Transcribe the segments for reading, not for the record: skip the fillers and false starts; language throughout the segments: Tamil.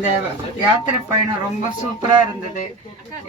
இந்த யாத்திரை பயணம் ரொம்ப சூப்பராக இருந்தது.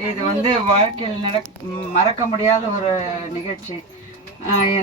இது வந்து வாழ்க்கையில் மறக்க முடியாத ஒரு நிகழ்ச்சி.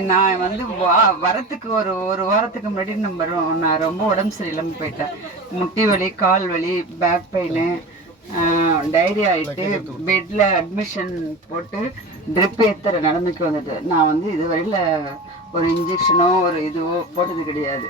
நான் வந்து வரத்துக்கு ஒரு வாரத்துக்கு முன்னாடி நான் ரொம்ப உடம்பு சரியில்லாமல் போயிட்டேன். முட்டி வலி, கால் வலி, பேக் பெயின், டைரி ஆகிட்டு பெட்டில் அட்மிஷன் போட்டு ட்ரிப் ஏற்றுற நிலைமைக்கு வந்துட்டு நான் வந்து இதுவரையில் ஒரு இன்ஜெக்ஷனோ ஒரு இதுவோ போட்டது கிடையாது.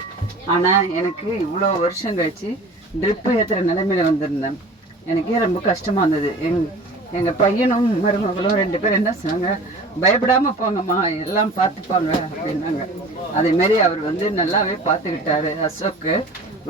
ஆனால் எனக்கு இவ்வளோ வருஷம் கழித்து ட்ரிப்பு ஏற்றுற நிலைமையில் வந்திருந்தேன். எனக்கே ரொம்ப கஷ்டமாக இருந்தது. எங்கள் பையனும் மருமகளும் 2 பேரும் என்ன சொன்னாங்க, பயப்படாமல் போங்கம்மா, எல்லாம் பார்த்துப்பாங்க அப்படின்னாங்க. அதேமாரி அவர் வந்து நல்லாவே பார்த்துக்கிட்டாரு. அசோக்கு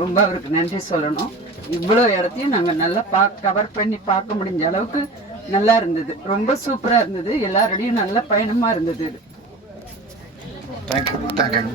ரொம்ப அவருக்கு நன்றி சொல்லணும். இவ்வளோ இடத்தையும் நாங்கள் நல்லா கவர் பண்ணி பார்க்க முடிஞ்ச அளவுக்கு நல்லா இருந்தது. ரொம்ப சூப்பராக இருந்தது. எல்லாரோடையும் நல்ல பயணமாக இருந்தது. தேங்க்யூ.